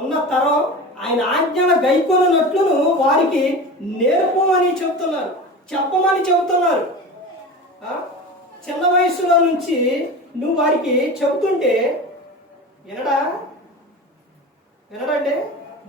ఉన్న తరం ఆయన ఆజ్ఞల గైకొనున్నట్లును వారికి నేర్పమని చెబుతున్నారు, చెప్పమని చెబుతున్నారు. చిన్న వయసులో నుంచి నువ్వు వారికి చెబుతుంటే వినడండి.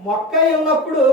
మొక్క ఉన్నప్పుడు,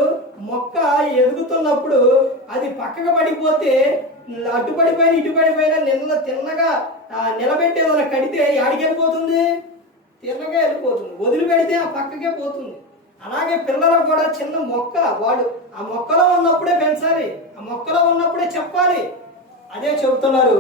మొక్క ఎదుగుతున్నప్పుడు అది పక్కకు పడిపోతే, అటు పడిపోయిన ఇటు పడిపోయినా తిన్నగా నిలబెట్టి ఏదైనా కడితే యాడికి వెళ్ళిపోతుంది? తిన్నగా వెళ్ళిపోతుంది. వదిలిపెడితే ఆ పక్కకే పోతుంది. అలాగే పిల్లలకు కూడా చిన్న మొక్క వాడు ఆ మొక్కలో ఉన్నప్పుడే పెంచాలి, ఆ మొక్కలో ఉన్నప్పుడే చెప్పాలి. అదే చెబుతున్నారు.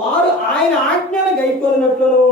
వారు ఆయన ఆజ్ఞను గైకొనినట్లును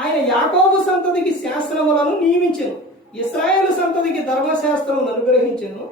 ఆయన యాకోబు సంతతికి శాస్త్రములను నియమించెను, ఇశ్రాయేలు సంతతికి ధర్మశాస్త్రమును అనుగ్రహించెను.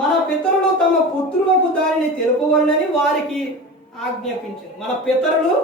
మన పితరులు తమ పుత్రులకు దానిని తెలుపవలనని వారికి ఆజ్ఞాపించెను. మన పితరులు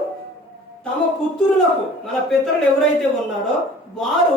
తమ పుత్రులకు, మన పితరులు ఎవరైతే ఉన్నారో వారి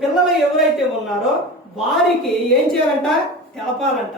పిల్లలు ఎవరైతే ఉన్నారో వారికి ఏం చేయాలంట? తెలపాలంట.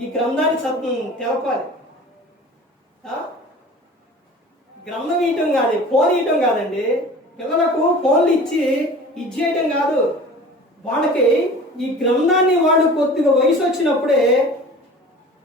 ఈ గ్రంథాన్ని తెలపాలి. గ్రంథం ఇయటం కాదు, ఫోన్ ఇయటం కాదండి. పిల్లలకు ఫోన్లు ఇచ్చి ఇచ్చేయటం కాదు. వాళ్ళకి ఈ గ్రంథాన్ని వాడు కొద్దిగా వయసు వచ్చినప్పుడే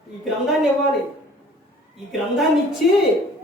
ఈ గ్రంథాన్ని ఇవ్వాలి. ఈ గ్రంథాన్ని ఇచ్చి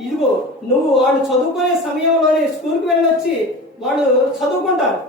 ఇదిగో నువ్వు వాళ్ళు చదువుకునే సమయంలోనే స్కూల్కి వెళ్ళొచ్చి వాళ్ళు చదువుకుంటారు.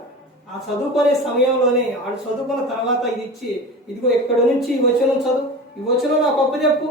ఆ చదువుకునే సమయంలోనే వాళ్ళు చదువుకున్న తర్వాత ఇది ఇచ్చి ఇదిగో ఇక్కడ నుంచి ఈ వచనం చదువు, ఈ వచనం నాకు అప్పచెప్పు.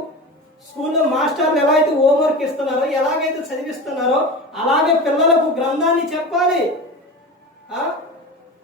స్కూల్లో మాస్టర్లు ఎలా అయితే హోంవర్క్ ఇస్తున్నారో, ఎలాగైతే చదివిస్తున్నారో అలాగే పిల్లలకు గ్రంథాన్ని చెప్పాలి.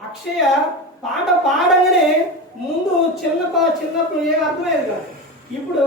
అక్షయ పాట పాడగానే ముందు చిన్నప్పుడు ఏం అర్థమయ్యేది కాదు. ఇప్పుడు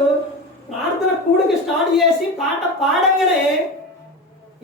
ప్రార్థన కూడికి స్టార్ట్ చేసి పాట పాడంగానే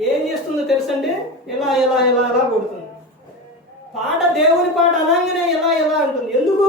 ఏం చేస్తుందో తెలుసండి? ఎలా ఎలా ఎలా ఎలా కొడుతుంది. పాట దేవుని పాట అనగానే ఎలా ఎలా అంటుంది. ఎందుకు?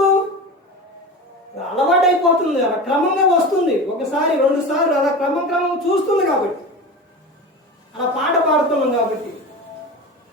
అలవాటైపోతుంది, అలా క్రమంగా వస్తుంది. ఒకసారి 2 సార్లు అలా క్రమం చూస్తుంది కాబట్టి, అలా పాట పాడుతున్నాం కాబట్టి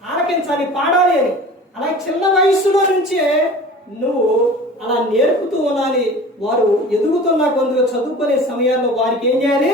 ఆలకించాలి, పాడాలి అని. అలా చిన్న వయసులో నుంచే నువ్వు అలా నేర్పుతూ ఉండాలి. వారు ఎదుగుతున్న కొందరు చదువుకునే సమయాల్లో వారికి ఏం చేయాలి?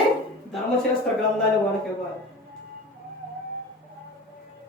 ధర్మశాస్త్ర గ్రంథాన్ని వాళ్ళకి ఇవ్వాలి.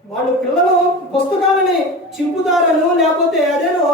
వాళ్ళు పిల్లలు పుస్తకాలని చింపుతారను లేకపోతే అదేనో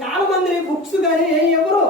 చాలా మంది బుక్స్ కానీ ఎవరు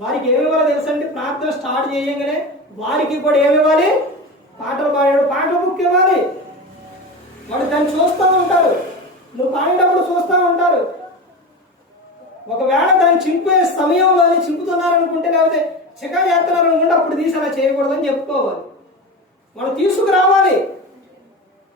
వారికి ఏమివ్వాలో తెలుసండి? ప్రార్థన స్టార్ట్ చేయగానే వారికి కూడా ఏమివ్వాలి? పాటలు పాడాడు పాటల బుక్ ఇవ్వాలి. వాళ్ళు దాన్ని చూస్తూ ఉంటారు, నువ్వు పాడేటప్పుడు చూస్తూ ఉంటారు. ఒకవేళ దాన్ని చింపే సమయంలోనే చింపుతున్నారనుకుంటే లేకపోతే చికా చేస్తున్నారు అనుకుంటే అప్పుడు తీసి అలా చేయకూడదని చెప్పుకోవాలి. వాళ్ళు తీసుకురావాలి.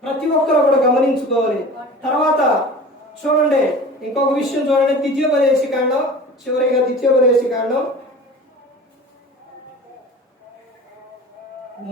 ప్రతి ఒక్కరు కూడా గమనించుకోవాలి. తర్వాత చూడండి ఇంకొక విషయం చూడండి. ద్వితీయోపదేశకాండం, చివరిగా ద్వితీయోపదేశకాండం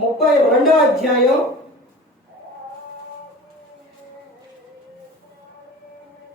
32వ అధ్యాయం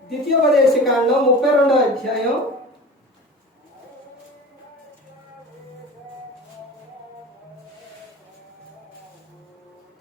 32వ అధ్యాయం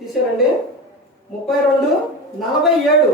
తీసారండి. 32:47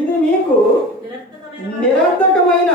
ఇది మీకు నిరర్థకమైన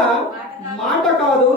మాట కాదు,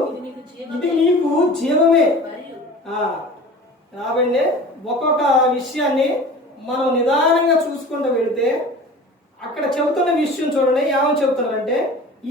ఇది మీకు జీవమే. కాబట్టి ఒక్కొక్క విషయాన్ని మనం నిదానంగా చూసుకుంటూ వెళితే అక్కడ చెబుతున్న విషయం చూడండి. ఏమని చెబుతున్నారంటే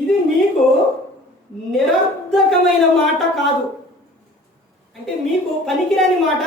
ఇది మీకు నిరర్థకమైన మాట కాదు, అంటే మీకు పనికిరాని మాట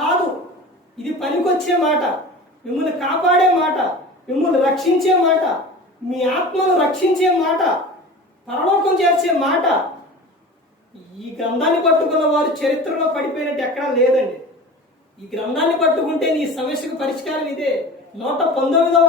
కాదు. ఇది పనికొచ్చే మాట, మిమ్మల్ని కాపాడే మాట, మిమ్మల్ని రక్షించే మాట, మీ ఆత్మను రక్షించే మాట, పరలోకం చేర్చే మాట. ఈ గ్రంథాన్ని పట్టుకున్న వారు చరిత్రలో పడిపోయినట్టు ఎక్కడా లేదండి. ఈ గ్రంథాన్ని పట్టుకుంటే నీ సమస్యకు పరిష్కారం ఇదే. 119వ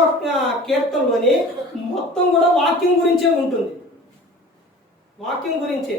కీర్తనలోని మొత్తం కూడా వాక్యం గురించే ఉంటుంది, వాక్యం గురించే.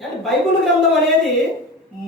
కానీ బైబిల్ గ్రంథం అనేది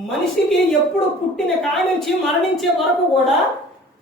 మనిషికి ఎప్పుడు పుట్టిన కాడి నుంచి మరణించే వరకు కూడా,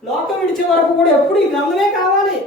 లోకం విడిచే వరకు కూడా ఎప్పుడు ఈ గ్రంథమే కావాలి.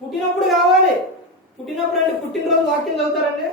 పుట్టినప్పుడు కావాలి. పుట్టినప్పుడు అంటే పుట్టినరోజు వాక్యం చదువుతారండి,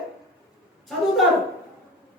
చదువుతారు.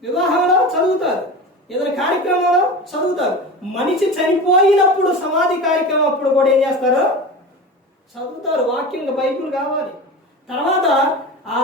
వివాహంలో చదువుతారు, ఏదైనా కార్యక్రమంలో చదువుతారు. మనిషి చనిపోయినప్పుడు సమాధి కార్యక్రమం అప్పుడు కూడా ఏం చేస్తారు? చదువుతారు. వాక్యం బైబిల్ కావాలి. తర్వాత ఆ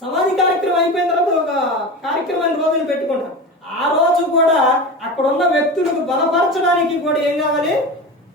సమాధి కార్యక్రమం అయిపోయిన తర్వాత ఒక కార్యక్రమాన్ని రోజులు పెట్టుకుంటారు. ఆ రోజు కూడా అక్కడ ఉన్న వ్యక్తులకు బలపరచడానికి కూడా ఏం కావాలి?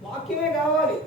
వాక్యమే కావాలి.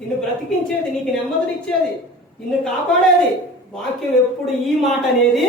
నిన్ను బ్రతికించేది, నీకు నెమ్మదినిచ్చేది, నిన్ను కాపాడేది వాక్యం. ఎప్పుడు ఈ మాట అనేది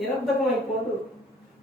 నిరర్థకమైపోదు.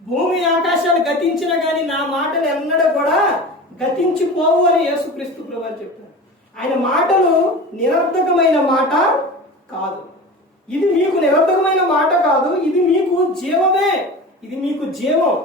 భూమి ఆకాశాలు గతించినా కానీ నా మాటలు ఎన్నడూ కూడా గతించిపోవు అని యేసుక్రీస్తు ప్రభువు చెప్పారు. ఆయన మాటలు నిరర్థకమైన మాట కాదు. ఇది మీకు నిరర్థకమైన మాట కాదు, ఇది మీకు జీవమే. ఇది మీకు జీవం.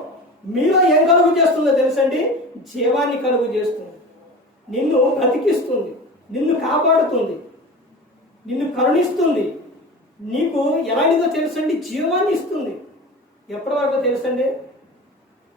మీలో ఏం కలుగు చేస్తుందో తెలుసండి? జీవాన్ని కలుగు చేస్తుంది, నిన్ను బ్రతికిస్తుంది, నిన్ను కాపాడుతుంది. నిన్ను కరుణిస్తుంది. నీకు ఎలాంటిదో తెలుసండి? జీవాన్ని ఇస్తుంది. ఎప్పటి వరకు తెలుసండి?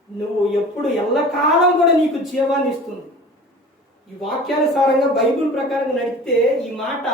నువ్వు ఎప్పుడు ఎల్లకాలం కూడా నీకు జీవాన్ని ఇస్తుంది. ఈ వాక్యానుసారంగా బైబిల్ ప్రకారంగా నడిస్తే ఈ మాట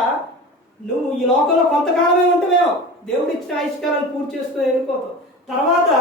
నువ్వు ఈ లోకంలో కొంతకాలమే ఉంటావేమో, దేవుడు ఇచ్చిన ఆయుష్కాలాన్ని పూర్తి చేసుకుని వెళ్ళిపోతావు. తర్వాత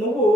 నువ్వు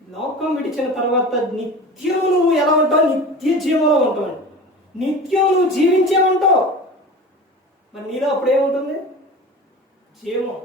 లోకం విడిచిన తర్వాత నిత్యం నువ్వు ఎలా ఉంటావు? నిత్య జీవంలో ఉంటావు. నిత్యం నువ్వు జీవించే ఉంటావు. మరి నీలో అప్పుడేముంటుంది? జీవం.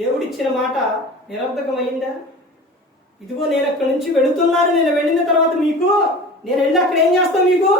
దేవుడిచ్చిన మాట నిరర్ధకమైందా? ఇదిగో నేను అక్కడి నుంచి వెళుతున్నాను, నేను వెళ్ళిన తర్వాత మీకు నేను వెళ్ళి అక్కడ ఏం చేస్తాను? మీకు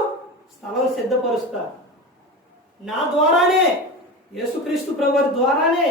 స్థలం సిద్ధపరుస్తా. నా ద్వారానే, యేసుక్రీస్తు ప్రభువారి ద్వారానే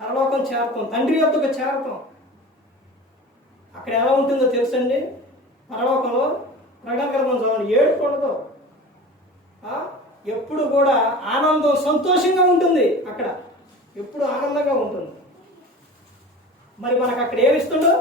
పరలోకం చేరతాం, తండ్రి యొద్దకు చేరతాం. అక్కడ ఎలా ఉంటుందో తెలుసండి? పరలోకంలో ప్రకటన గ్రంథం చదవండి, ఏడుపు ఉండదు. ఎప్పుడు కూడా ఆనందం, సంతోషంగా ఉంటుంది. అక్కడ ఎప్పుడు ఆనందంగా ఉంటుంది. మరి మనకు అక్కడ ఏమి ఇస్తుండో?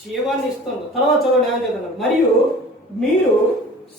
జీవాన్ని ఇస్తుండో. తర్వాత చదవండి, ఏం చదువుతున్నారు? మరియు మీరు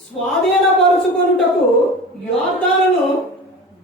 స్వాధీనపరుచుకొనుటకు యోర్దానును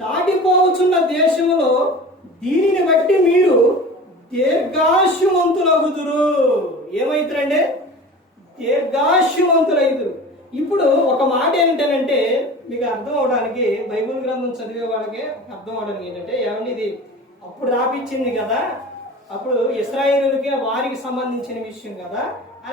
దాటిపోవచ్చున్న దేశంలో దీనిని బట్టి మీరు దీర్ఘాయుమంతులగుదురు. ఏమైతారండి? దీర్ఘాయుమంతులైదురు. ఇప్పుడు ఒక మాట ఏంటంటే మీకు అర్థం అవడానికి, బైబిల్ గ్రంథం చదివే వాళ్ళకి అర్థం అవడానికి ఏంటంటే, ఏమండి ఇది అప్పుడు రాపిచ్చింది కదా, అప్పుడు ఇశ్రాయేలులకి వారికి సంబంధించిన విషయం కదా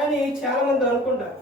అని చాలా మంది అనుకుంటారు.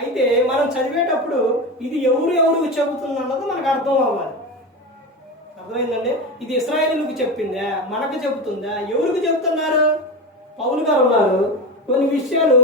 అయితే మనం చదివేటప్పుడు ఇది ఎవరు చెబుతున్నది మనకు అర్థం అవ్వాలి. అర్థమైందండి? ఇది ఇశ్రాయేలులకు చెప్పిందా, మనకు చెబుతుందా? ఎవరికి చెబుతున్నారు? పౌలు గారు ఉన్నారు, కొన్ని విషయాలు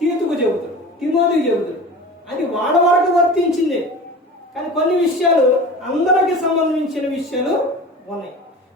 తీతుకు చెబుతారు, తిమోతికి చెబుతారు. అది వాళ్ళ వరకు వర్తించింది. కానీ కొన్ని విషయాలు అందరికి సంబంధించిన విషయాలు ఉన్నాయి.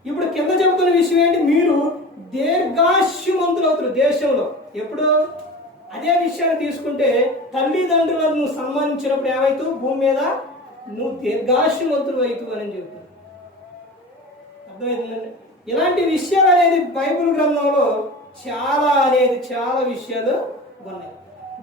ఇప్పుడు కింద చెబుతున్న విషయం ఏంటి? మీరు దీర్ఘాయుమంతులు అవుతారు దేశంలో. ఎప్పుడు? అదే విషయాన్ని తీసుకుంటే తల్లిదండ్రులను నువ్వు సన్మానించినప్పుడు ఏమైతావు? భూమి మీద నువ్వు దీర్ఘాయుమంతులు అవుతావు అని చెబుతావు. అర్థమవుతుందండి? ఇలాంటి విషయాలు అనేది బైబిల్ గ్రంథంలో చాలా విషయాలు ఉన్నాయి.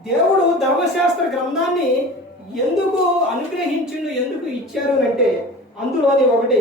దేవుడు ధర్మశాస్త్ర గ్రంథాన్ని ఎందుకు అనుగ్రహించిండు, ఎందుకు ఇచ్చారు అంటే అందులోని ఒకటి,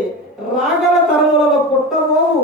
రాగల తరములలో పుట్టబోవు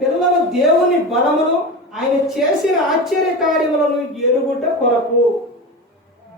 పిల్లలు దేవుని బలమును, ఆయన చేసిన ఆశ్చర్య కార్యములను ఎరుగుట కొరకు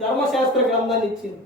ధర్మశాస్త్ర గ్రంథాన్ని ఇచ్చింది.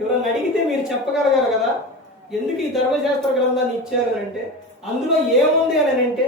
ఎవరన్నా అడిగితే మీరు చెప్పగలగాలి కదా ఎందుకు ఈ ధర్మశాస్త్ర గ్రంథాన్ని ఇచ్చారు అంటే, అందులో ఏముంది అని అంటే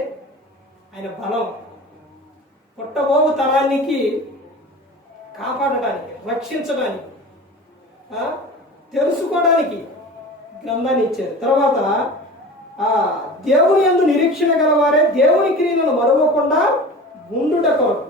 ఆయన బలం, పుట్టబోవు తరానికి కాపాడటానికి, రక్షించడానికి, తెలుసుకోవడానికి గ్రంథాన్ని ఇచ్చారు. తర్వాత దేవుని యందు నిరీక్షణ గలవారే దేవుని క్రియలను మరువకుండా ఉండుట కొరకు,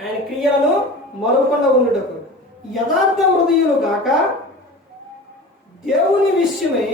ఆయన క్రియలను మరువకుండా ఉండుట కొరకు, యథార్థ హృదయులు కాక దేవుని విషయమై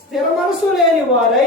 స్థిర మనసు లేని వారై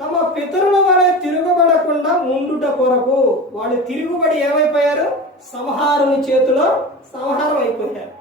తమ పితరుల వలె తిరుగుబడకుండా ఉండుట కొరకు. వాళ్ళు తిరుగుబడి ఏమైపోయారు? సంహారుని చేతిలో సంహారం అయిపోయారు.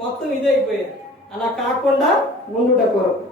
మొత్తం ఇదే అయిపోయారు. అలా కాకుండా ఉండుట కొరకు.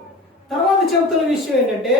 తర్వాత చెబుతున్న విషయం ఏంటంటే,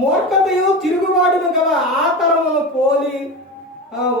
మూర్ఖతయు తిరుగుబాటును గల ఆ తరమును పోలి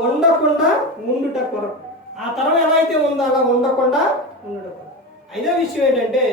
ఉండకుండా ఉండుట కొరకు. ఆ తరం ఎలా అయితే ఉందో అలా ఉండకుండా ఉండుట కొరకు. ఐదో విషయం ఏంటంటే,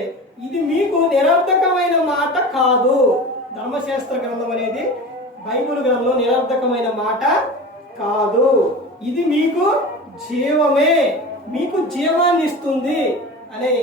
ఇది మీకు నిరర్థకమైన మాట కాదు. ధర్మశాస్త్ర గ్రంథం అనేది బైబిల్ గ్రంథం నిరర్థకమైన మాట కాదు. ఇది మీకు జీవమే, మీకు జీవాన్ని ఇస్తుంది అని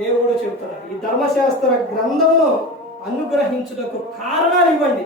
దేవుడు చెబుతున్నాడు. ఈ ధర్మశాస్త్ర గ్రంథంలో అనుగ్రహించుటకు కారణాలు ఇవ్వండి.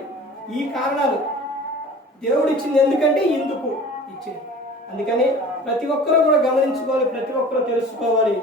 ఈ కారణాలు దేవుడు ఇచ్చింది ఎందుకంటే ఇందుకు ఇచ్చింది. అందుకని ప్రతి ఒక్కరూ కూడా గమనించుకోవాలి, ప్రతి ఒక్కరూ తెలుసుకోవాలి.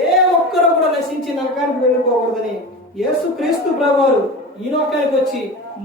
ఏ ఒక్కరు కూడా నశించి నరకానికి వెళ్ళిపోకూడదని యేసుక్రీస్తు ప్రభువారు ఈ లోకానికి వచ్చి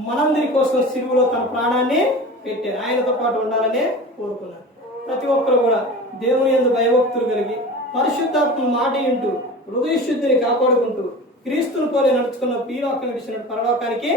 మనందరి కోసం సిలువలో తన ప్రాణాన్ని పెట్టారు. ఆయనతో పాటు ఉండాలనే కోరుకున్నారు. ప్రతి ఒక్కరు కూడా దేవుని యందు భయభక్తులు కలిగి పరిశుద్ధాత్మ మాట వింటూ హృదయ శుద్ధిని కాపాడుకుంటూ క్రీస్తుని పోలే నడుచుకున్న ఈ లోకం విడిచినట్టు పరలోకానికి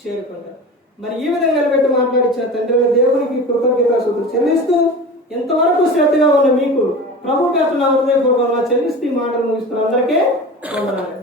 చేరుకుంటారు. మరి ఈ విధంగా నిలబెట్టి మాట్లాడించిన తండ్రి దేవునికి కృతజ్ఞతాస్తుతులు చెల్లిస్తూ, ఎంతవరకు శ్రద్ధగా ఉన్న మీకు ప్రభు పేరున హృదయపూర్వకంగా చెల్లిస్తూ ఈ మాటలు ముగిస్తున్న అందరికీ వందనాలు.